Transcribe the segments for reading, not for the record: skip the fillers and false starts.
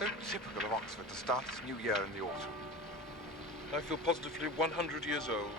so typical of Oxford to start its new year in the autumn. I feel positively 100 years old.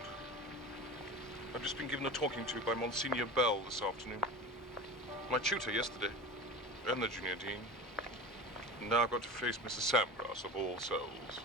I've just been given a talking to by Monsignor Bell this afternoon. My tutor yesterday, and the junior dean. And now I've got to face Mr. Samgrass of All Souls.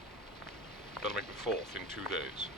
That'll make the 4th in 2 days.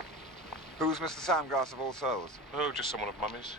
Who's Mr. Samgrass of All Souls? Oh, just someone of Mummy's.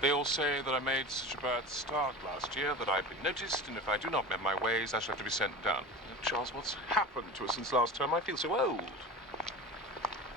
They all say that I made such a bad start last year that I've been noticed, and if I do not mend my ways, I shall have to be sent down. Charles, what's happened to us since last term? I feel so old.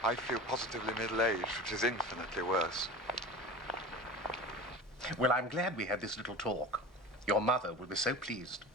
I feel positively middle-aged, which is infinitely worse. Well, I'm glad we had this little talk. Your mother will be so pleased.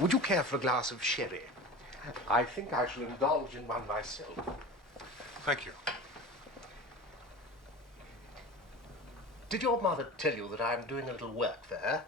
Would you care for a glass of sherry? I think I shall indulge in one myself. Thank you. Did your mother tell you that I'm doing a little work there?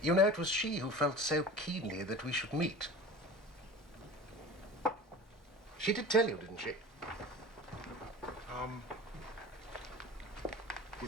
You know, it was she who felt so keenly that we should meet. She did tell you, didn't she?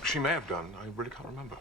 She may have done. I really can't remember.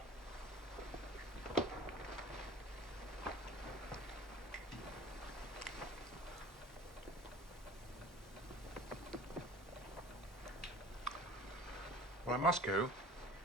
Well, I must go.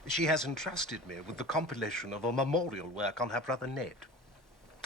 She has entrusted me with the compilation of a memorial work on her brother Ned.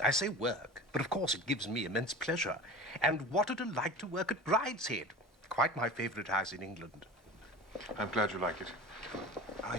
I say work, but of course it gives me immense pleasure. And what a delight to work at Brideshead. Quite my favourite house in England. I'm glad you like it. I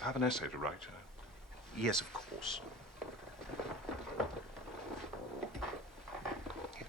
have an essay to write. Yes, of course.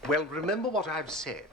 Well, remember what I've said.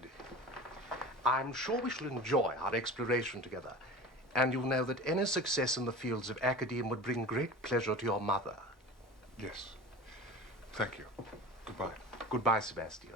I'm sure we shall enjoy our exploration together. And you'll know that any success in the fields of academe would bring great pleasure to your mother. Yes. Thank you. Goodbye. Goodbye, Sebastian.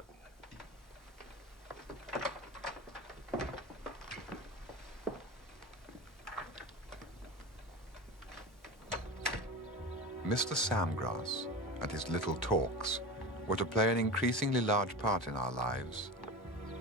Mr. Samgrass and his little talks were to play an increasingly large part in our lives.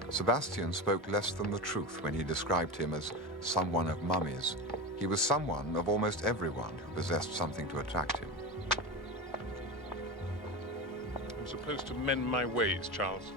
Sebastian spoke less than the truth when he described him as someone of Mummy's. He was someone of almost everyone who possessed something to attract him. I'm supposed to mend my ways, Charles.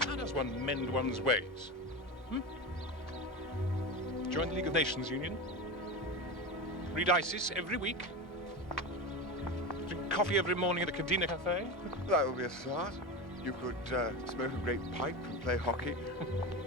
How does one mend one's ways? Join the League of Nations Union? Read ISIS every week? Drink coffee every morning at the Cadena Cafe? That would be a start. You could smoke a great pipe and play hockey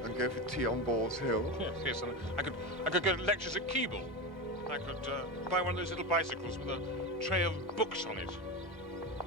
and go for tea on Balls Hill. Yes, and I could go to lectures at Keble. I could buy one of those little bicycles with a tray of books on it.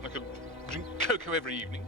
I could drink cocoa every evening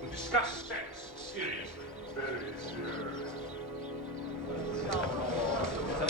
and discuss sex seriously. Very serious.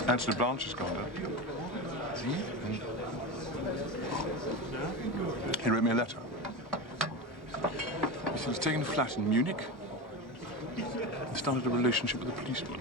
Anthony Blanche has gone down. Has he? He wrote me a letter. He said he's taken a flat in Munich and started a relationship with a policeman.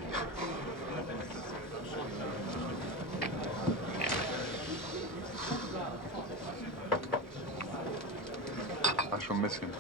I shall miss him.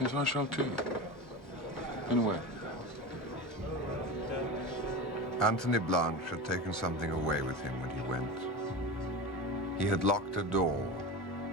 Yes, I shall too. In a way. Anthony Blanche had taken something away with him when he went. He had locked a door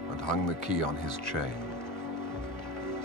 and hung the key on his chain.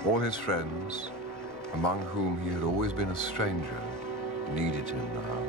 All his friends, among whom he had always been a stranger, needed him now.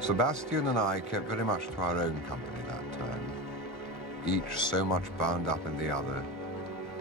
Sebastian and I kept very much to our own company that time, each so much bound up in the other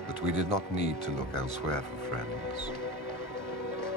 that we did not need to look elsewhere for friends.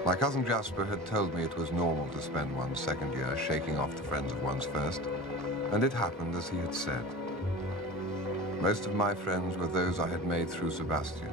My cousin Jasper had told me it was normal to spend one's second year shaking off the friends of one's first, and it happened as he had said. Most of my friends were those I had made through Sebastian,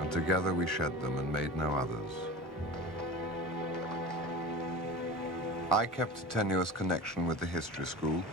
and together we shed them and made no others. I kept a tenuous connection with the history school,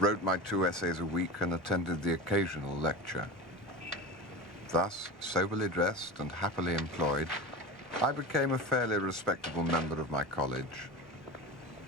wrote my 2 essays a week and attended the occasional lecture. Thus, soberly dressed and happily employed, I became a fairly respectable member of my college.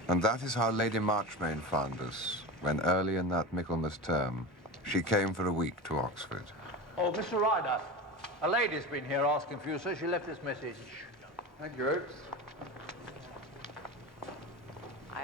And that is how Lady Marchmain found us, when early in that Michaelmas term, she came for a week to Oxford. Oh, Mr. Ryder, a lady's been here asking for you, sir. She left this message. Thank you, Oates.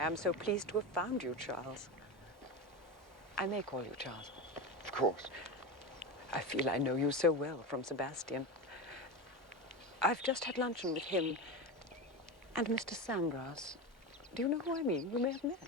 am so pleased to have found you, Charles. I may call you Charles. Of course. I feel I know you so well from Sebastian. I've just had luncheon with him and Mr. Samgrass. Do you know who I mean? You may have met.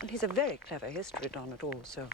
And he's a very clever history don at All Souls.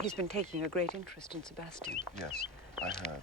He's been taking a great interest in Sebastian. Yes, I heard.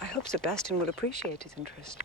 I hope Sebastian will appreciate his interest.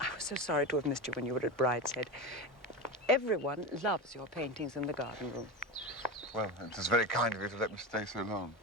I was so sorry to have missed you when you were at Brideshead. Everyone loves your paintings in the garden room. Well, it was very kind of you to let me stay so long.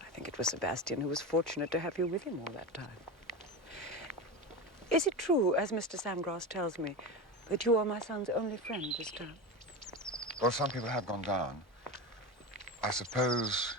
I think it was Sebastian who was fortunate to have you with him all that time. Is it true, as Mr. Samgrass tells me, that you are my son's only friend this term? Well, some people have gone down. I suppose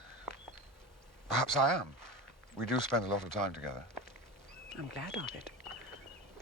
perhaps I am. We do spend a lot of time together. I'm glad of it.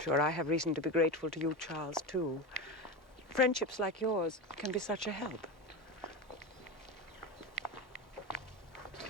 Sure, I have reason to be grateful to you, Charles, too. Friendships like yours can be such a help.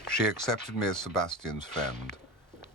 She accepted me as Sebastian's friend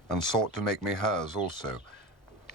and sought to make me hers also.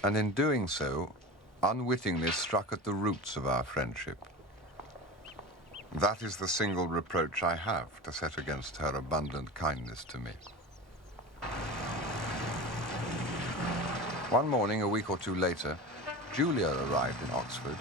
And in doing so, unwittingly struck at the roots of our friendship. That is the single reproach I have to set against her abundant kindness to me. One morning, a week or two later, Julia arrived in Oxford,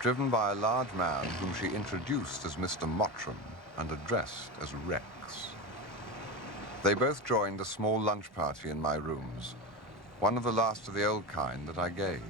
driven by a large man whom she introduced as Mr. Mottram and addressed as Rex. They both joined a small lunch party in my rooms, one of the last of the old kind that I gave.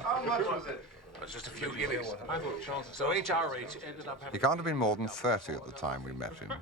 How much was it? It was just a few guineas. I thought Charles... So HRH ended up having... He can't have been more than 30 at the time we met him.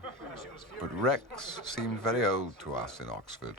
But Rex seemed very old to us in Oxford.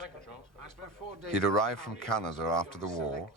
He'd arrived from Canada after the war,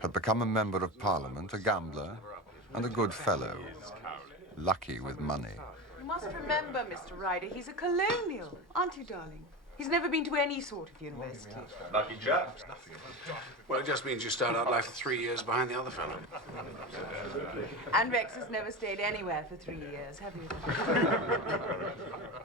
had become a member of Parliament, a gambler, and a good fellow, lucky with money. You must remember, Mr. Ryder, he's a colonial, aren't you, darling? He's never been to any sort of university. Lucky chap. Well, it just means you start out life 3 years behind the other fellow. And Rex has never stayed anywhere for 3 years, have you?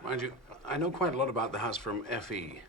Mind you, I know quite a lot about the house from F.E.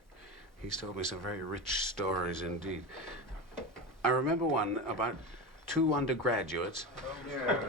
He's told me some very rich stories indeed. I remember one about 2 undergraduates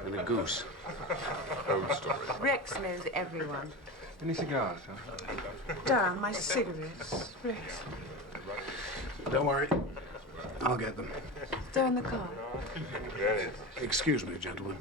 and a goose. Old story. Rex knows everyone. Any cigars, huh? Darn, my cigarettes. Rex. Don't worry, I'll get them. They're in the car. Excuse me, gentlemen.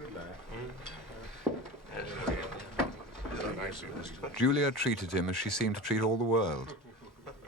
Julia treated him as she seemed to treat all the world,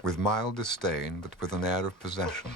with mild disdain, but with an air of possession.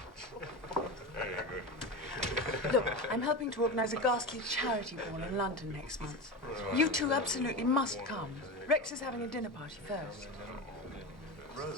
Look, I'm helping to organise a ghastly charity ball in London next month. You two absolutely must come. Rex is having a dinner party first.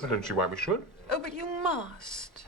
I don't see why we should. Oh, but you must.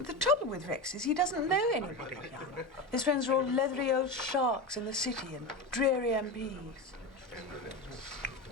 The trouble with Rex is he doesn't know anybody young. His friends are all leathery old sharks in the city and dreary MPs.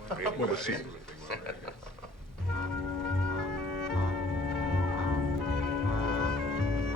Well, we'll see.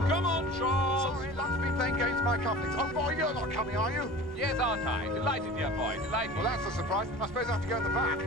Come on, Charles! Sorry, London's been playing games with my cufflinks. Oh, boy, you're not coming, are you? Yes, aren't I? Delighted, dear boy, delighted. Well, that's a surprise. I suppose I have to go in the back.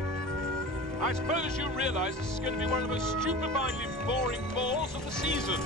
I suppose you realise this is going to be one of the most stupefyingly boring balls of the season.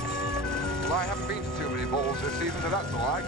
Well, I haven't been to too many balls this season, so that's all right.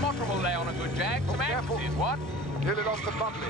Mottram will lay on a good jag. Oh, Some careful. emphasis, what? Nearly lost to Bubbly.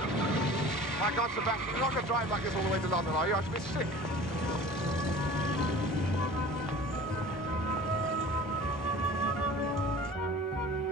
My God, Sebastian, you're not going to drive like this all the way to London, are you? I should be sick.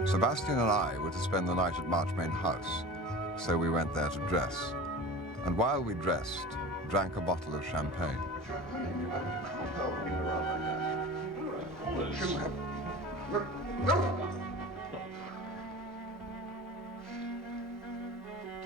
Sebastian and I were to spend the night at Marchmain House, so we went there to dress. And while we dressed, drank a bottle of champagne.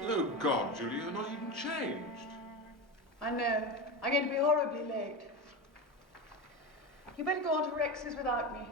Oh, God, Julia, you're not even changed. I know. I'm going to be horribly late. You better go on to Rex's without me.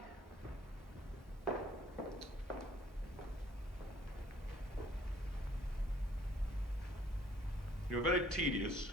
You're very tedious.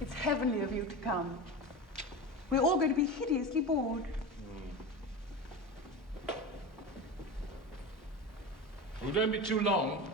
It's heavenly of you to come. We're all going to be hideously bored. Well, don't be too long.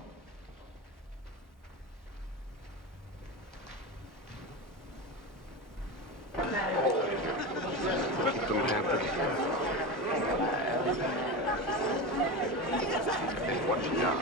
Watch it down.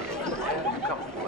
Comfortable,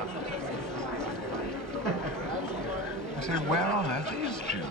I say, where on earth is Julia?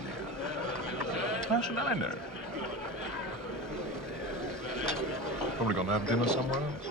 How should I know? Probably gone to have dinner somewhere else.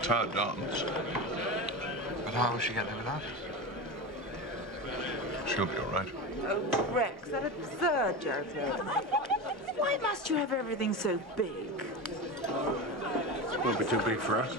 Tired dance. But how will she get there without us? She'll be all right. Oh, Rex, that absurd joke. Why must you have everything so big? Won't be too big for us.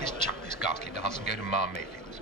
Let's chuck this ghastly dance and go to Ma Mayfield's.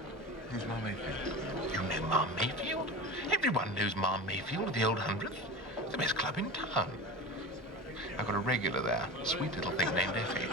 Who's Ma Mayfield? You know Ma Mayfield? Everyone knows Ma Mayfield of the Old Hundredth. It's the best club in town. I've got a regular there, a sweet little thing named Effie.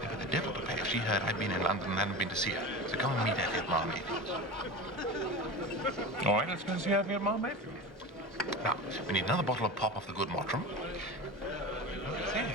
They'd be the devil to pay if she heard I'd been in London and hadn't been to see her. So come and meet Effie at Ma Mayfield's. All right, let's go see Effie at Ma Mayfield. Now, we need another bottle of pop off the good Mottram. There.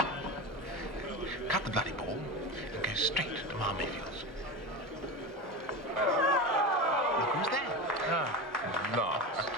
Cut the bloody ball and go straight to Ma Mayfield's. Look who's there. Ah, last.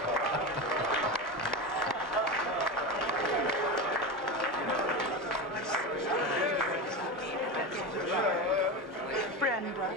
Brenda,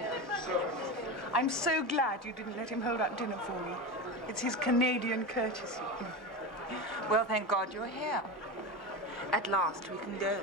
I'm so glad you didn't let him hold up dinner for me. It's his Canadian courtesy. Well, thank God you're here. At last we can go.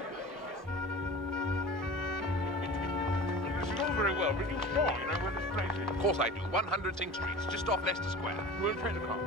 It's all very well, but you sure you know where this place is? Of course I do. 100 Sing Street, just off Leicester Square. We'll trade a car.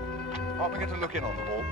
Aren't we going to look in on the ball?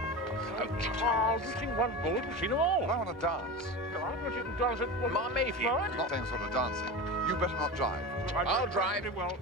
Oh, Charles, you've seen one ball, you've seen them all. I want to dance. Dance? But you can dance at... Ma Mayfield. Right? Not same sort of dancing. You better not drive. I'll drive. Very well.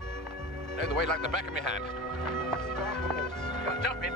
Know the way like the back of my hand. Jump in.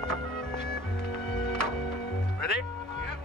Ready? Yep.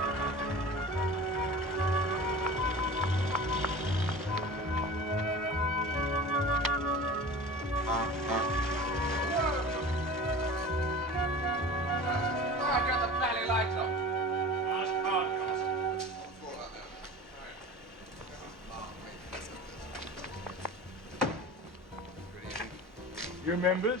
You members,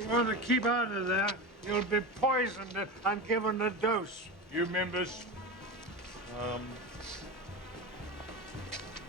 you want to keep out of there. You'll be poisoned and given a dose. You members.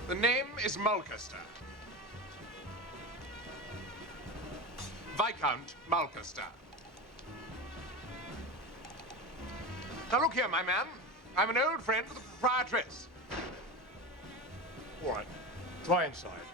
The name is Mulcaster. Viscount Mulcaster. Now look here, my man. I'm an old friend of the proprietress. All right. Try inside.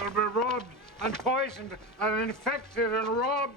You'll be robbed and poisoned and infected and robbed.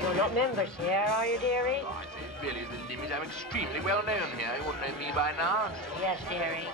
You're not members here, are you, dearie? Oh, I say, it really is the limit. I'm extremely well known here. You wouldn't know me by now. Yes, dearie.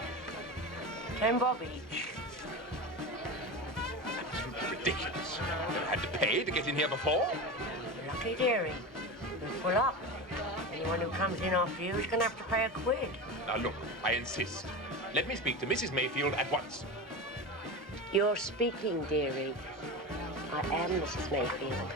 10 bob each. Absolutely ridiculous. Never had to pay to get in here before. Lucky, dearie. We're full up. Anyone who comes in after you is going to have to pay a quid. Now look, I insist. Let me speak to Mrs. Mayfield at once. You're speaking, dearie. I am Mrs. Mayfield.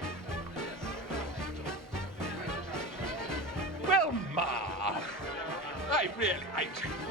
Well, Ma,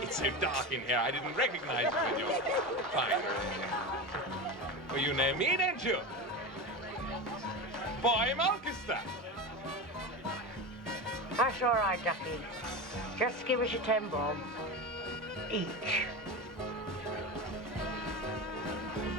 it's so dark in here, I didn't recognize you with your fine. Well, you know me, don't you? Boy Mulcaster. That's all right, Ducky. Just give us your 10 bob each.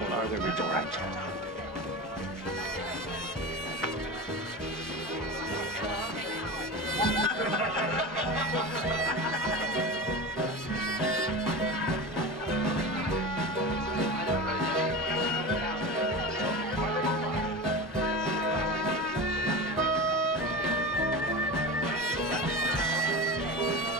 Well, I will be all right.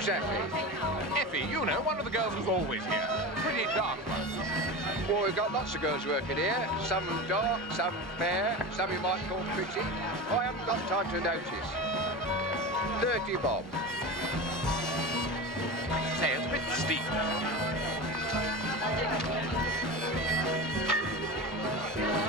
Who's Effie? Effie, you know, one of the girls who's always here. Pretty dark one. Well, we've got lots of girls working here. Some dark, some fair, some you might call pretty. I haven't got time to notice. 30 bob. Say, it's a bit steep.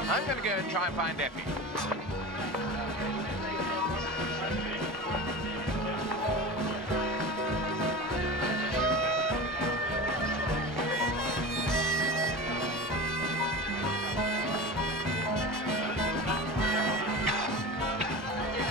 I'm going to go and try and find Effie.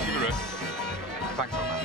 Cigarette. Thanks, old man.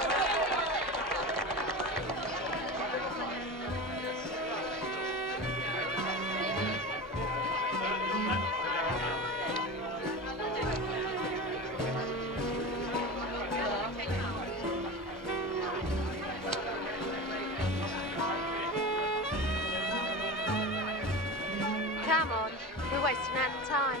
Come on, we're wasting our time.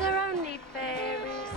They're only fairies.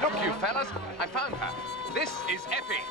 Look, you fellas, I found her. This is Effie.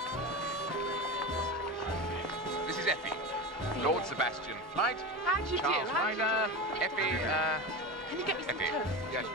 This is Effie. Lord Sebastian Flight. How'd you do? Charles How'd you Ryder. do? Effie, Can you get me some Effie. toast? Yes.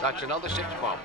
That's another 6 bob.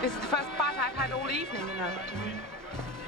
This is the first bite I've had all evening, you know.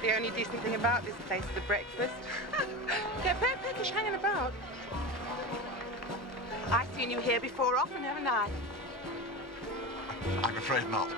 The only decent thing about this place is the breakfast. They're very peckish hanging about. I've seen you here before often, haven't I? I'm afraid not.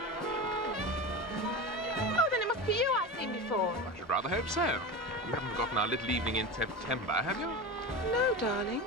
Oh, then it must be you I've seen before. I should rather hope so. You haven't forgotten our little evening in September, have you? No, darling.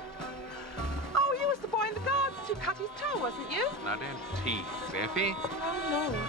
Oh, you was the boy in the gardens who cut his toe, wasn't you? Now, don't tease, Effie. Oh, Lord.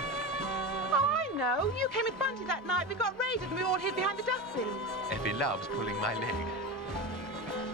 Oh, I know. You came with Bunty that night. We got raided and we all hid behind the dustbins. Effie loves pulling my leg.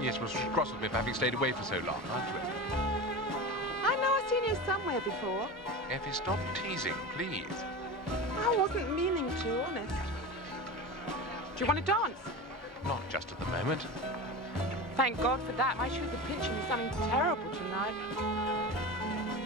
Yes, well, she's cross with me for having stayed away for so long, aren't you? I know I've seen you somewhere before. Effie, stop teasing, please. I wasn't meaning to, honest. Do you want to dance? Not just at the moment. Thank God for that. My shoes are pinching me something terrible tonight.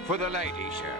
For the lady, sir.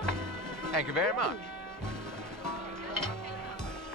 Thank you very much.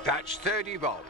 That's 30 bob.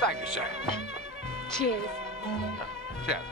Thank you, sir. Cheers. Cheers.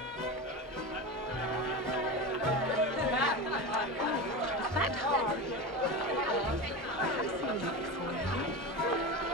That hard.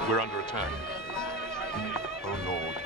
We're under attack. Oh, Lord.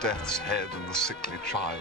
Death's head and the sickly child.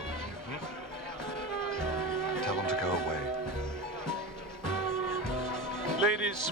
Tell them to go away. Ladies,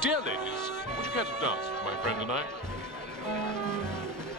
dear ladies, would you care to dance with my friend and I?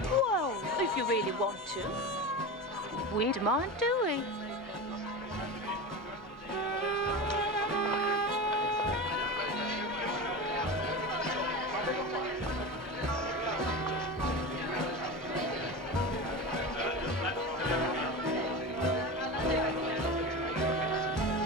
Well, if you really want to. We don't mind, do we?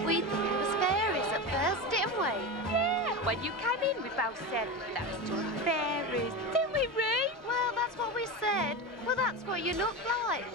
We thought it was fairies at first, didn't we? Yeah, when you came in, we both said that was to fairies. Didn't we, Ree? Well, that's what we said. Well, that's what you look like.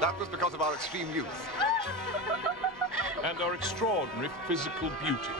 That was because of our extreme youth. And our extraordinary physical beauty.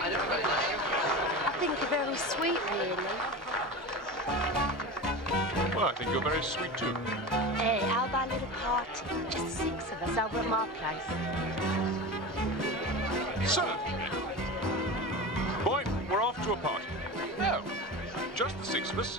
I think you're very sweet, really. Well, I think you're very sweet too. Hey, how about a little party? Just 6 of us over at my place. Certainly. Boy, we're off to a party. No, just the 6 of us.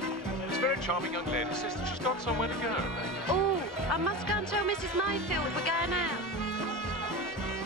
This very charming young lady says that she's got somewhere to go. Oh, I must go and tell Mrs. Mayfield we're going out.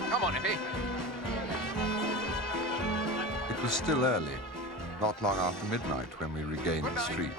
Come on, Effie. It was still early, not long after midnight when we regained the street.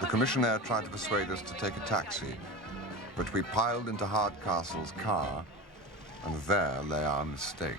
The commissionaire tried to persuade us to take a taxi, but we piled into Hardcastle's car, and there lay our mistake.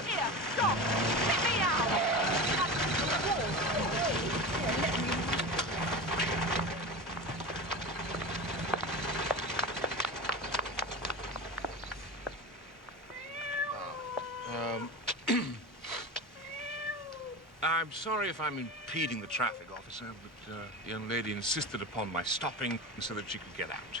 I'm sorry if I'm impeding the traffic, officer, but the young lady insisted upon my stopping so that she could get out.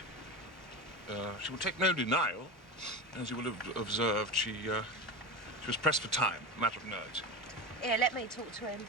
She will take no denial. As you will have observed, she was pressed for time, a matter of nerves. Here, let me talk to him.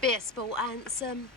Be a sport, handsome.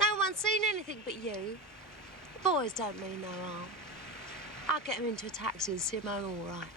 No one's seen anything but you. The boys don't mean no harm. I'll get him into a taxi and see him home all right.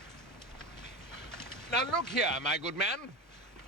Now, look here, my good man.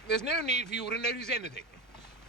There's no need for you to notice anything.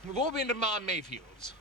We've all been to Ma Mayfield's.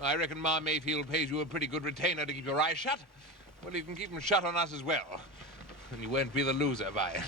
I reckon Ma Mayfield pays you a pretty good retainer to keep your eyes shut. Well, you can keep them shut on us as well. And you won't be the loser by it.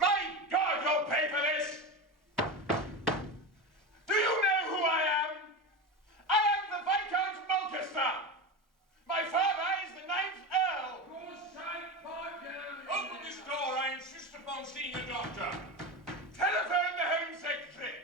My God, you'll pay for this! Do you know who I am? I am the Viscount Mulcaster. My father is the 9th Earl. Open this door. I insist upon seeing a doctor. Telephone the Home Secretary.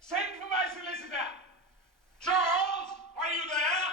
Send for my solicitor. Charles, are you there?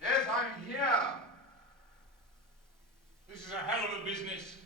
Yes, I'm here. This is a hell of a business.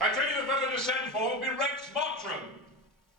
I tell you, the fellow to send for will be Rex Mottram.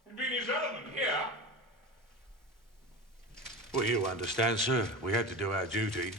He'll be in his element here. Well, you understand, sir. We had to do our duty.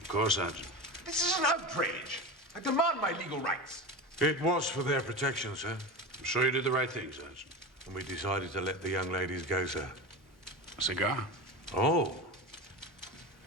Of course, Sergeant. This is an outrage. I demand my legal rights. It was for their protection, sir. I'm sure you did the right thing, Sergeant. And we decided to let the young ladies go, sir. A cigar? Oh.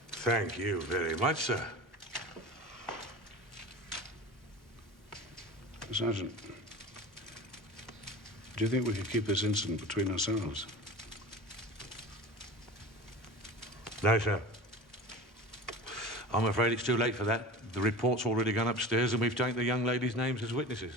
Thank you very much, sir. Sergeant, do you think we could keep this incident between ourselves? No, sir. I'm afraid it's too late for that. The report's already gone upstairs and we've taken the young ladies' names as witnesses.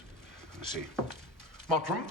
I see. Mottram,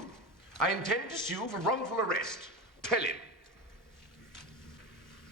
I intend to sue for wrongful arrest. Tell him.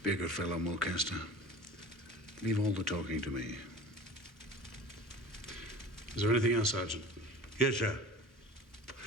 Be a good fellow, Mulcaster. Leave all the talking to me. Is there anything else, Sergeant? Yes, sir.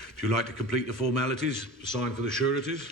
If you'd like to complete the formalities, sign for the sureties.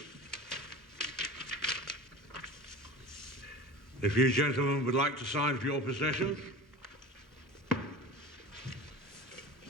If you gentlemen would like to sign for your possessions.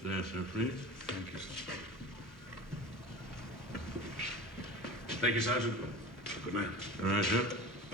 There, sir, please. Thank you, sir. Thank you, Sergeant. Good man. All right, sir.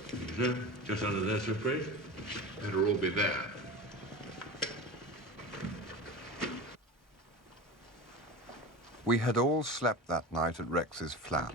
Thank you, sir. Just under there, sir, please. Better all be there. We had all slept that night at Rex's flat.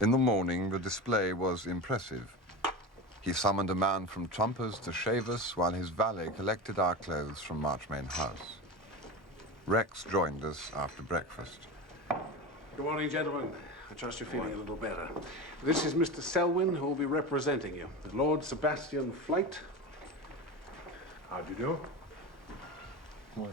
In the morning, the display was impressive. He summoned a man from Trumpers to shave us while his valet collected our clothes from Marchmain House. Rex joined us after breakfast. Good morning, gentlemen. I trust you're feeling a little better. This is Mr. Selwyn, who will be representing you. Lord Sebastian Flight. How do you do? What?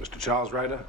Mr. Charles Ryder.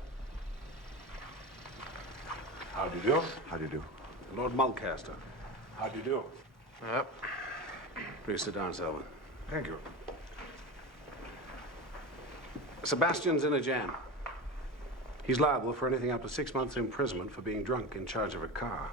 How do you do? How do you do? Lord Mulcaster. How do you do? Yep. Please sit down, Selwyn. Thank you. Sebastian's in a jam. He's liable for anything up to 6 months imprisonment for being drunk in charge of a car.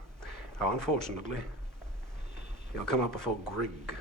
Now, unfortunately, he'll come up before Grigg.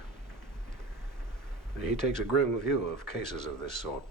He takes a grim view of cases of this sort.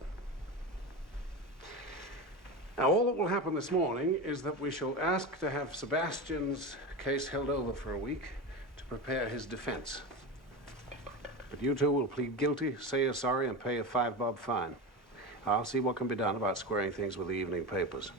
Now, all that will happen this morning is that we shall ask to have Sebastian's case held over for a week to prepare his defense. But you two will plead guilty, say you're sorry, and pay a $5 fine. I'll see what can be done about squaring things with the evening papers.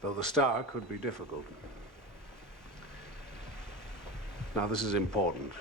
Though the Star could be difficult. Now, this is important.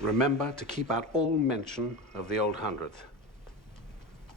Remember to keep out all mention of the old 100th.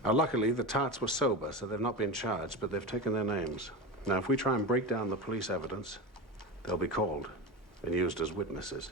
Now, luckily, the tarts were sober, so they've not been charged, but they've taken their names. Now, if we try and break down the police evidence, they'll be called and used as witnesses.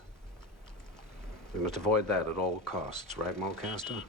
We must avoid that at all costs, right, Mulcaster?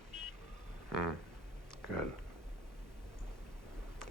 Good.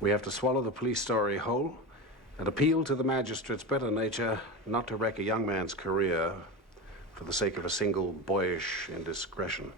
We have to swallow the police story whole and appeal to the magistrate's better nature not to wreck a young man's career for the sake of a single boyish indiscretion.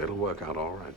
It'll work out all right.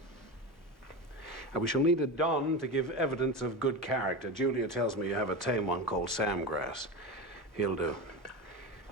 And we shall need a Don to give evidence of good character. Julia tells me you have a tame one called Samgrass. He'll do.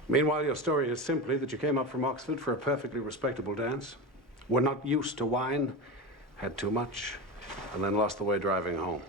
Meanwhile, your story is simply that you came up from Oxford for a perfectly respectable dance, were not used to wine, had too much, and then lost the way driving home.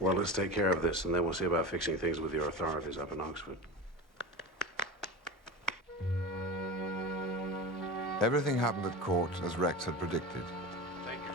Well, let's take care of this, and then we'll see about fixing things with your authorities up in Oxford. Everything happened at court as Rex had predicted.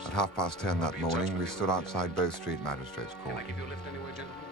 At 10:30 that morning, we stood outside Bow Street Magistrates' Court.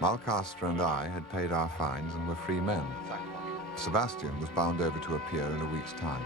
Mulcaster and I had paid our fines and were free men. Sebastian was bound over to appear in a week's time.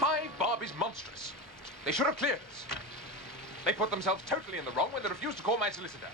My Bob is monstrous. They should have cleared us. They put themselves totally in the wrong when they refused to call my solicitor.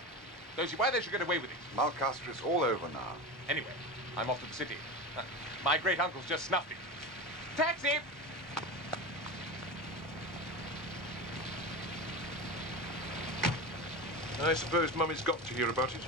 Don't see why they should get away with it. Mulcaster is all over now. Anyway, I'm off to the city. My great-uncle's just snuffed it. Taxi! I suppose Mummy's got to hear about it.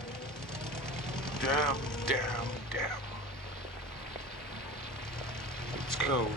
Damn, damn, damn. It's cold.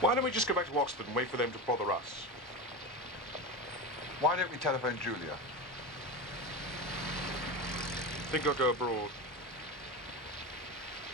Why don't we just go back to Oxford and wait for them to bother us? Why don't we telephone Julia? Think I'll go abroad.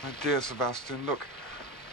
My dear Sebastian, look,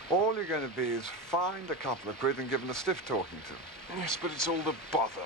all you're going to be is fined a couple of quid and given a stiff talking to. Yes, but it's all the bother.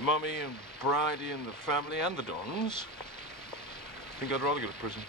Mummy and Bridie and the family and the Dons. I think I'd rather go to prison.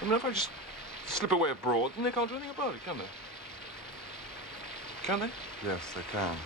I mean, if I just slip away abroad, then they can't do anything about it, can they? Can they? Yes, they can.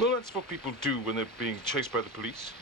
Well, that's what people do when they're being chased by the police.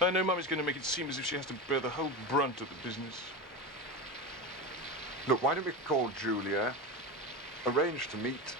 I know Mummy's going to make it seem as if she has to bear the whole brunt of the business. Look, why don't we call Julia, arrange to meet,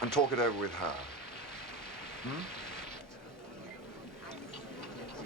and talk it over with her?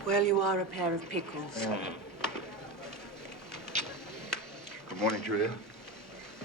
Well, you are a pair of pickles. Good morning, Julia.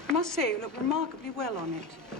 I must say, you look remarkably well on it.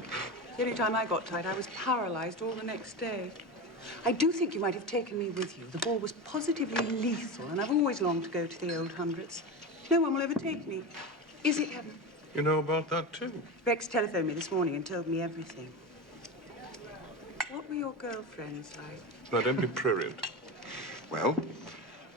The only time I got tight, I was paralyzed all the next day. I do think you might have taken me with you. The ball was positively lethal, and I've always longed to go to the old 100s. No one will ever take me. Is it heaven? You know about that, too? Rex telephoned me this morning and told me everything. What were your girlfriends like? Now, don't be prurient. Well,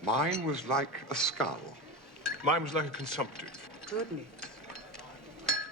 mine was like a skull. Mine was like a consumptive. Goodness.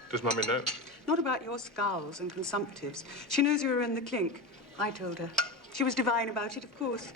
Does Mummy know? Not about your skulls and consumptives. She knows you were in the clink. I told her. She was divine about it, of course.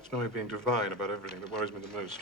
It's Mummy being divine about everything that worries me the most.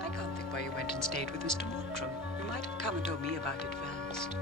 I can't think why you went and stayed with Mr. Mottram. You might have come and told me about it first.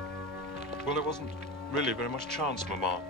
Well, there wasn't really very much chance, Mama.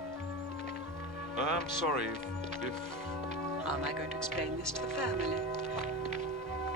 I'm sorry if... How am I going to explain this to the family?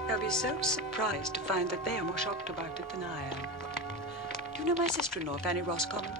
They'll be so surprised to find that they are more shocked about it than I am. Do you know my sister-in-law, Fanny Roscommon?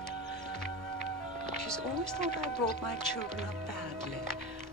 She's always thought I brought my children up badly.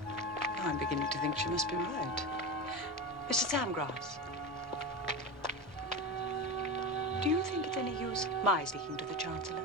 Now I'm beginning to think she must be right. Mr. Samgrass, do you think it's any use my speaking to the Chancellor?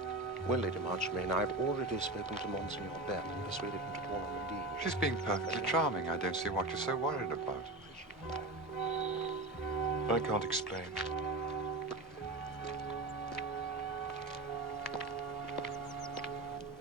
Well, Lady Marchmain, I've already spoken to Monsignor Bell and persuaded him to call on the Dean. She's being perfectly charming. I don't see what you're so worried about. I can't explain.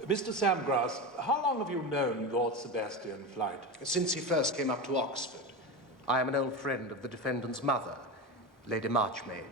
Mr. Samgrass, how long have you known Lord Sebastian Flight? Since he first came up to Oxford. I am an old friend of the defendant's mother, Lady Marchmain.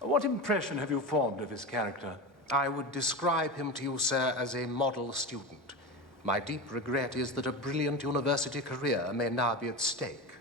What impression have you formed of his character? I would describe him to you, sir, as a model student. My deep regret is that a brilliant university career may now be at stake.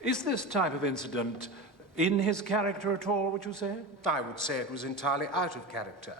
Is this type of incident In his character at all, would you say? I would say it was entirely out of character.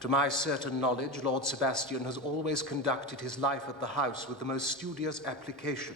To my certain knowledge, Lord Sebastian has always conducted his life at the house with the most studious application.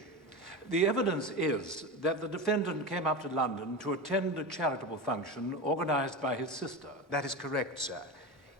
The evidence is that the defendant came up to London to attend a charitable function organized by his sister. That is correct, sir.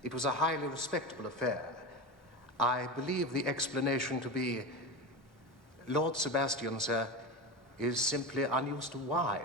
It was a highly respectable affair. I believe the explanation to be Lord Sebastian, sir, is simply unused to wine.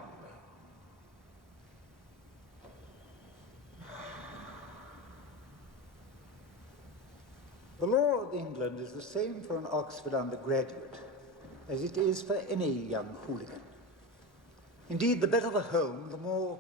The law of England is the same for an Oxford undergraduate as it is for any young hooligan. Indeed, the better the home, the more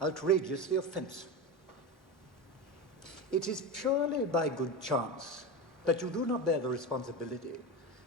outrageous the offence. It is purely by good chance that you do not bear the responsibility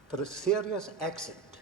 for a serious accident.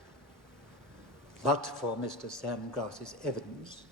But for Mr. Samgrass's evidence,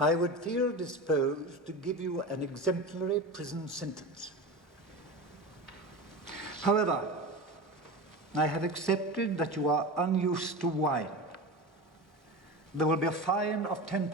I would feel disposed to give you an exemplary prison sentence. However, I have accepted that you are unused to wine. There will be a fine of £10.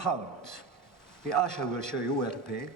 The usher will show you where to pay.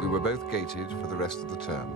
We were both gated for the rest of the term.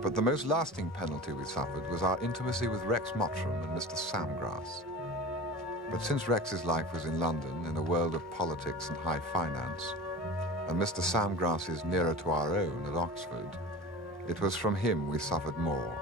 But the most lasting penalty we suffered was our intimacy with Rex Mottram and Mr. Samgrass. But since Rex's life was in London, in a world of politics and high finance, and Mr. Samgrass is nearer to our own at Oxford, it was from him we suffered more.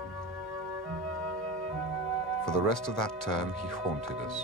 For the rest of that term, he haunted us.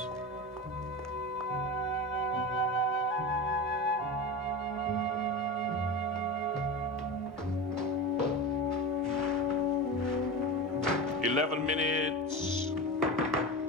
Minutes,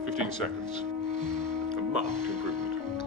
15 seconds. A marked improvement.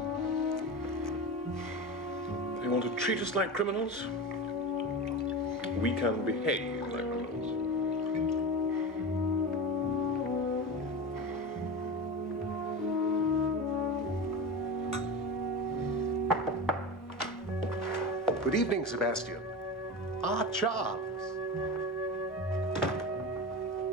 They want to treat us like criminals? We can behave like criminals. Good evening, Sebastian. Ah, Charles.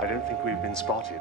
I don't think we've been spotted.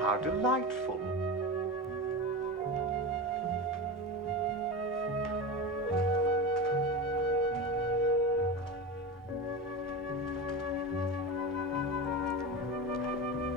How delightful.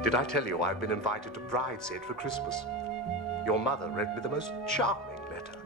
Did I tell you I've been invited to Brideshead for Christmas? Your mother read me the most charming letter.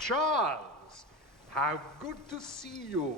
Charles, how good to see you.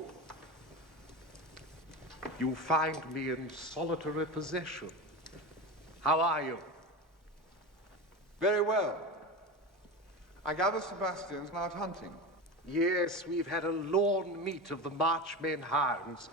You find me in solitary possession. How are you? Very well. I gather Sebastian's out hunting. Yes, we've had a lawn meet of the Marchmain hounds.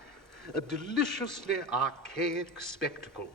A deliciously archaic spectacle.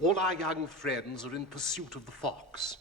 All our young friends are in pursuit of the fox.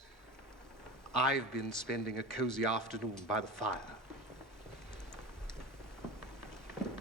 I've been spending a cozy afternoon by the fire.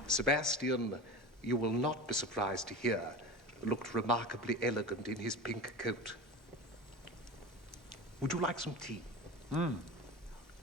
Sebastian, you will not be surprised to hear, looked remarkably elegant in his pink coat. Would you like some tea?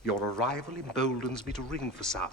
Your arrival emboldens me to ring for some.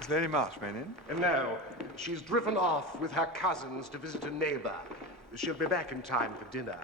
Is Lady Marchmain in? No, she's driven off with her cousins to visit a neighbor. She'll be back in time for dinner.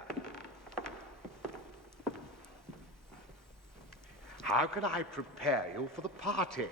How can I prepare you for the party?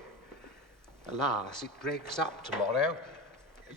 Alas, it breaks up tomorrow.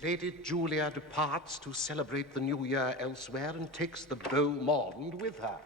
Lady Julia departs to celebrate the new year elsewhere and takes the beau monde with her.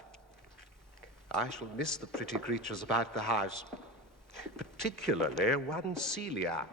I shall miss the pretty creatures about the house, particularly one Celia.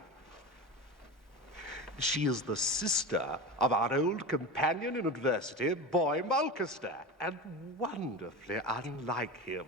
She is the sister of our old companion in adversity, Boy Mulcaster, and wonderfully unlike him.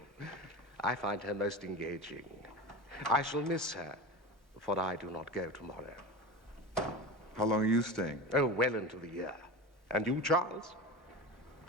I find her most engaging. I shall miss her, for I do not go tomorrow. How long are you staying? Oh, well into the year. And you, Charles?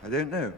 I don't know.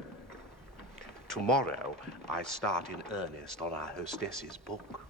Tomorrow, I start in earnest on our hostess's book.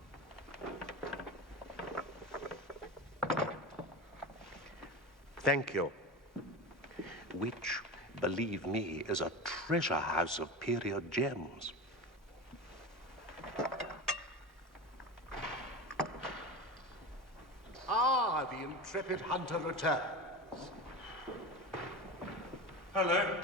Thank you. Which, believe me, is a treasure house of period gems. Ah, the intrepid hunter returns. Hello.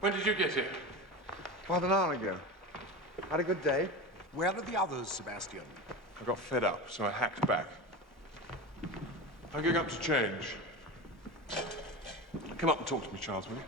When did you get here? About an hour ago. Had a good day. Where are the others, Sebastian? I got fed up, so I hacked back. I'm going up to change. Come up and talk to me, Charles, will you?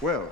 Well,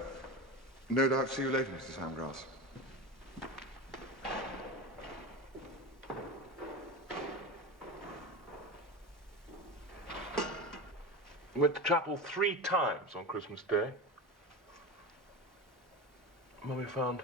no doubt see you later, Mr. Samgrass. Went to chapel 3 times on Christmas Day. Mummy found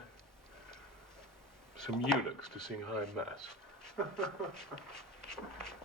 some eunuchs to sing high mass.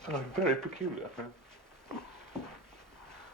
Sounded very peculiar.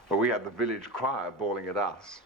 Well, we had the village choir bawling at us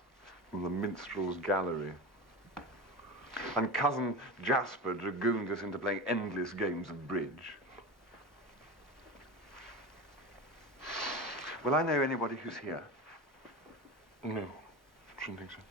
from the minstrel's gallery. And cousin Jasper dragooned us into playing endless games of bridge. Will I know anybody who's here? No, shouldn't think so.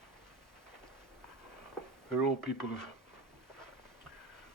They're all people of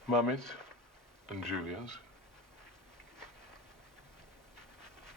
Mummy's and Julia's.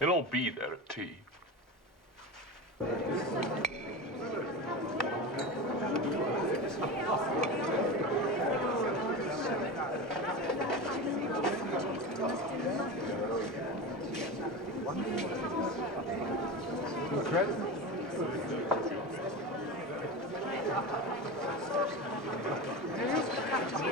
They'll all be there at tea.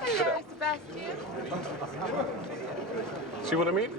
Hello, Sebastian. See what I mean?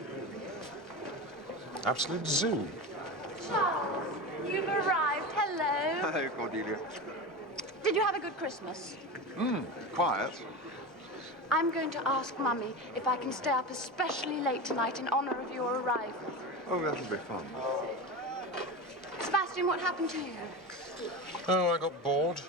Absolute zoo. Charles, you've arrived. Hello. Hello, Cordelia. Did you have a good Christmas? Quiet. I'm going to ask Mummy if I can stay up especially late tonight in honor of your arrival. Oh, that'll be fun. Sebastian, what happened to you? Oh, I got bored.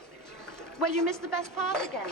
Well, you missed the best part again.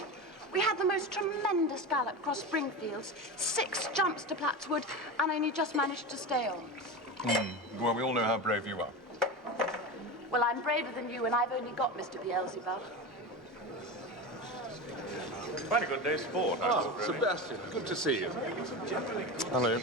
We had the most tremendous gallop across Springfields, 6 jumps to Plattswood, and I only just managed to stay on. Well, we all know how brave you are. Well, I'm braver than you, and I've only got Mr. Beelzebub. Quite a good day's sport. Oh, Sebastian, good to see you. Hello.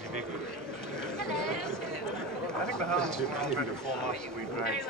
I think the hounds have been trying to form us. We dragged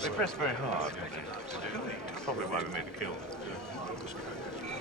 They pressed very hard. Probably why we made the kill.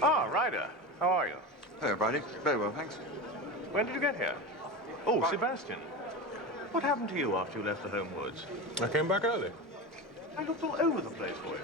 Ah, Ryder. How are you? Hello, buddy. Very well, thanks. When did you get here? Oh, Sebastian. What happened to you after you left the home woods? I came back early. I looked all over the place for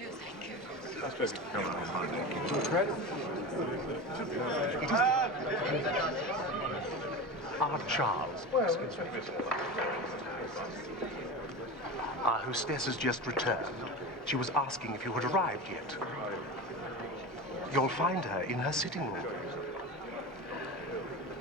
you. I suppose you could come on Monday. Ah, Charles. Our hostess has just returned. She was asking if you had arrived yet. You'll find her in her sitting room.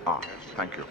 Ah, thank you.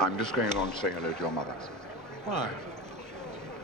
I'm just going along to say hello to your mother. Why?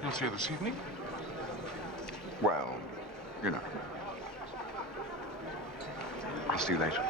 You'll see her this evening? Well, you know. I'll see you later.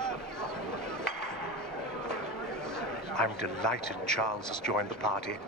I'm delighted Charles has joined the party.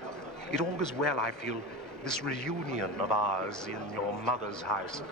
It augurs well, I feel, this reunion of ours in your mother's house.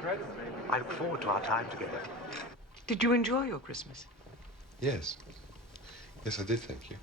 I look forward to our time together. Did you enjoy your Christmas? Yes. Yes, I did, thank you.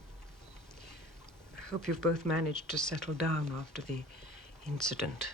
I hope you've both managed to settle down after the incident.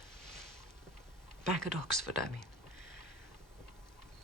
Back at Oxford, I mean.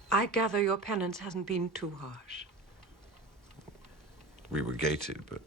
I gather your penance hasn't been too harsh. We were gated, but...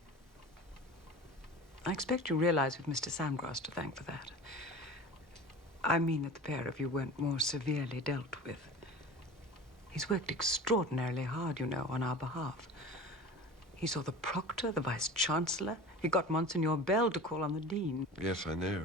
I expect you realize we've Mr. Samgrass to thank for that. I mean that the pair of you weren't more severely dealt with. He's worked extraordinarily hard, you know, on our behalf. He saw the proctor, the vice-chancellor. He got Monsignor Bell to call on the dean. Yes, I know.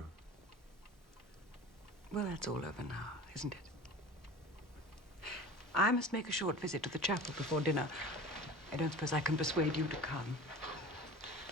Well, that's all over now, isn't it? I must make a short visit to the chapel before dinner. I don't suppose I can persuade you to come.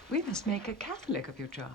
We must make a Catholic of you, Charles.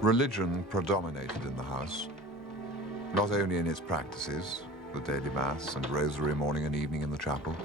Religion predominated in the house, not only in its practices, the daily mass and rosary morning and evening in the chapel,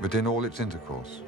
but in all its intercourse.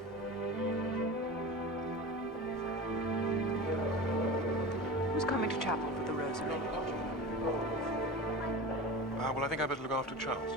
Who's coming to chapel for the rosary? Well, I think I better look after Charles.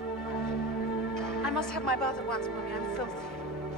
I must have my bath at once, Mummy. I'm filthy.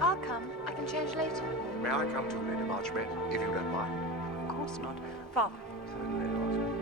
I'll come. I can change later. May I come too, Lady Marchmaid, if you don't mind? Of course not. Father. Certainly, Lady Marchmaid.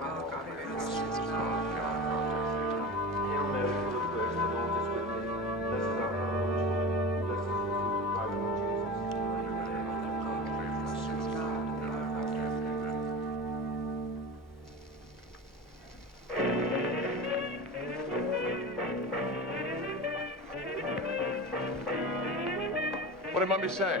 What did Mummy say?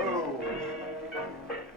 Oh,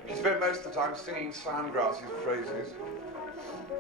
she spent most of the time singing Samgrass's praises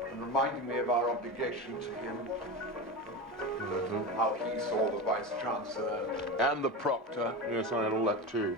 and reminding me of our obligation to him. How he saw the Vice-Chancellor. And the proctor. Yes, I had all that too.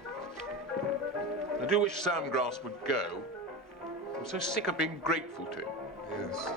I do wish Samgrass would go. I'm so sick of being grateful to him. Yes.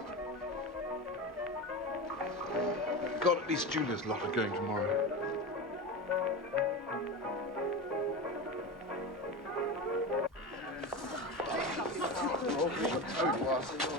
God, at least Julia's lot are going tomorrow.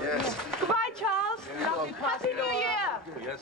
Yes. Goodbye, Charles. Lovely Happy New Year. Yes.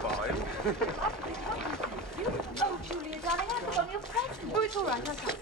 Fine. Oh, Julia, darling, I forgot your present. Oh, it's all right. I'll come.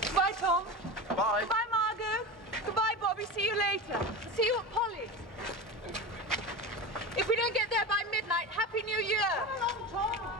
Goodbye, Tom. Bye. Goodbye, Margot. Goodbye, Bobby. See you later. See you at Polly's. If we don't get there by midnight, Happy New Year. Come along, Tom.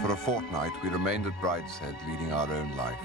For a fortnight, we remained at Brideshead, leading our own life.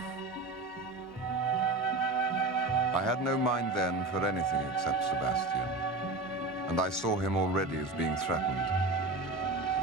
I had no mind then for anything except Sebastian, and I saw him already as being threatened,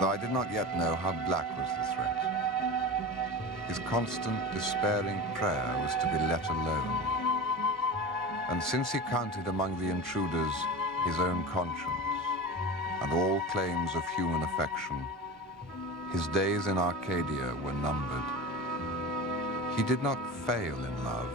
though I did not yet know how black was the threat. His constant, despairing prayer was to be let alone. And since he counted among the intruders his own conscience and all claims of human affection, His days in Arcadia were numbered. He did not fail in love,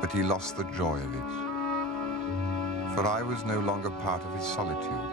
but he lost the joy of it. For I was no longer part of his solitude.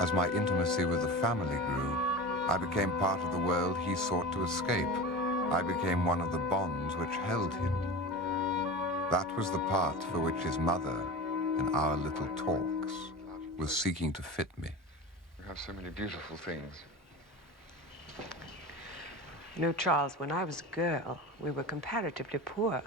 As my intimacy with the family grew, I became part of the world he sought to escape. I became one of the bonds which held him. That was the part for which his mother, in our little talks, was seeking to fit me. You have so many beautiful things. You know, Charles, when I was a girl, we were comparatively poor.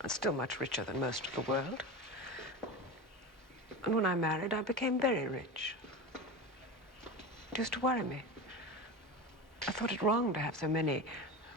And still much richer than most of the world. And when I married, I became very rich. It used to worry me. I thought it wrong to have so many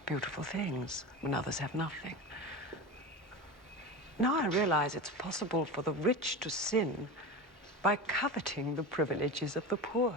beautiful things when others have nothing. Now I realize it's possible for the rich to sin by coveting the privileges of the poor.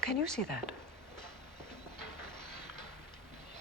Can you see that?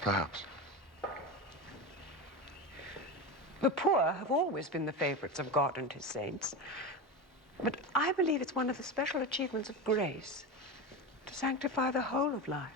Perhaps. The poor have always been the favorites of God and his saints. But I believe it's one of the special achievements of grace to sanctify the whole of life.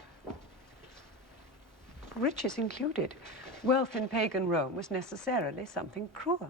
Riches included. Wealth in pagan Rome was necessarily something cruel.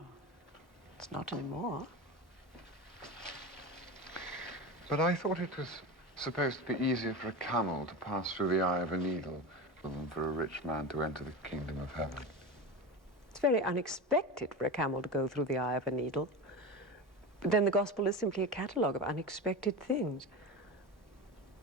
It's not anymore. But I thought it was supposed to be easier for a camel to pass through the eye of a needle than for a rich man to enter the kingdom of heaven. It's very unexpected for a camel to go through the eye of a needle. But then the gospel is simply a catalogue of unexpected things.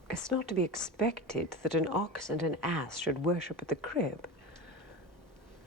It's not to be expected that an ox and an ass should worship at the crib.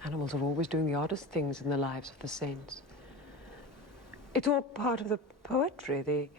Animals are always doing the oddest things in the lives of the saints. It's all part of the poetry,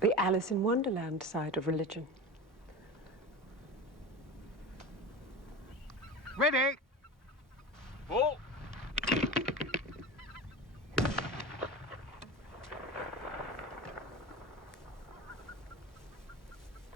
the Alice in Wonderland side of religion. Ready? Ball.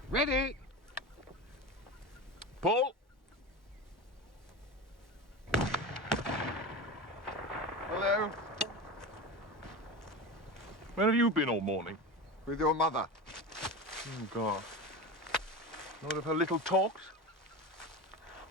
Ready? Pull. Hello? Where have you been all morning? With your mother. Oh, God. Not of her little talks?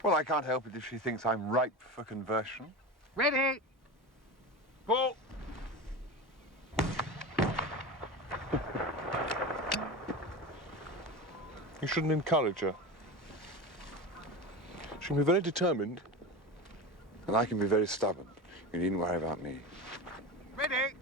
Well, I can't help it if she thinks I'm ripe for conversion. Ready? Pull. You shouldn't encourage her. She can be very determined. And I can be very stubborn. You needn't worry about me. Ready?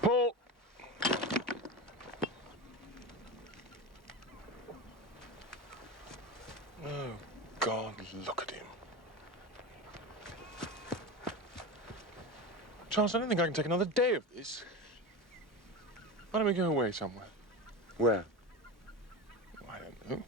Pull. Oh, God, look at him. Charles, I don't think I can take another day of this. Why don't we go away somewhere? Where? I don't know.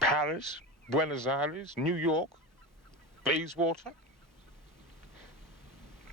Paris, Buenos Aires, New York, Bayswater. I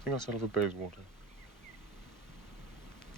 think I'll settle for Bayswater.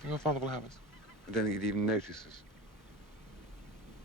Think our father will have us? I don't think he'd even notice us.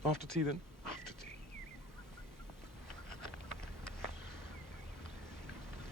After tea, then? After tea.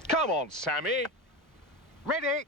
Come on, Sammy. Ready?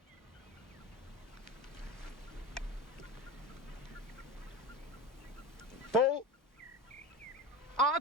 Full.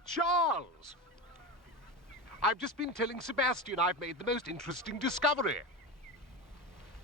Charles! I've just been telling Sebastian I've made the most interesting discovery.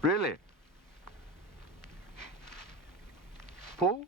Really? Full?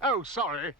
Oh, sorry.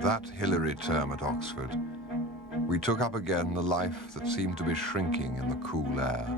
That Hilary term at Oxford, we took up again the life that seemed to be shrinking in the cool air.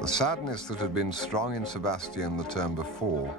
The sadness that had been strong in Sebastian the term before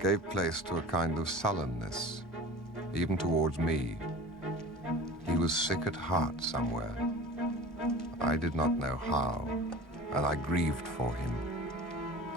gave place to a kind of sullenness, even towards me. He was sick at heart somewhere. I did not know how, and I grieved for him,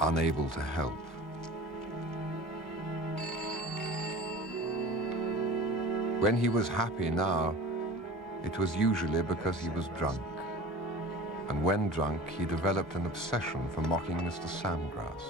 unable to help. When he was happy now, it was usually because he was drunk. And when drunk, he developed an obsession for mocking Mr. Samgrass.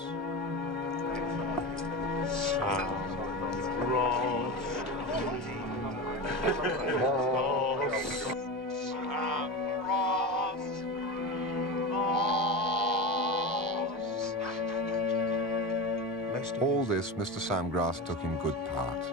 All this Mr. Samgrass took in good part,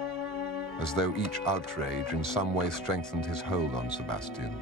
as though each outrage in some way strengthened his hold on Sebastian.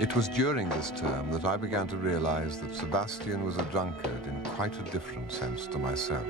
It was during this term that I began to realize that Sebastian was a drunkard in quite a different sense to myself.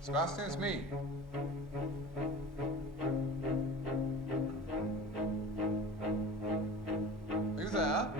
Sebastian, it's me. Are you there?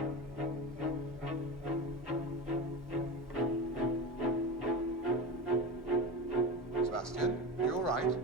Sebastian, are you all right?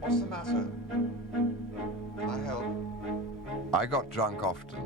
What's the matter? Can I help? I got drunk often,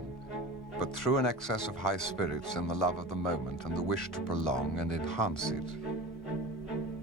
but through an excess of high spirits and the love of the moment and the wish to prolong and enhance it,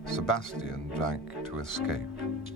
Sebastian drank to escape.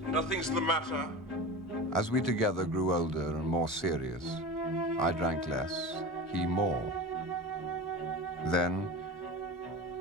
Nothing's the matter. As we together grew older and more serious, I drank less, he more. Then,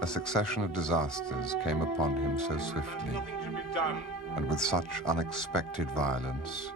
a succession of disasters came upon him so swiftly, Nothing to be done. and with such unexpected violence,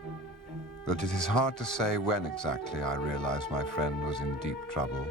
that it is hard to say when exactly I realized my friend was in deep trouble.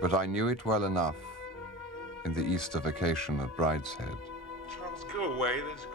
But I knew it well enough in the Easter vacation at Brideshead. Charles, go away. There's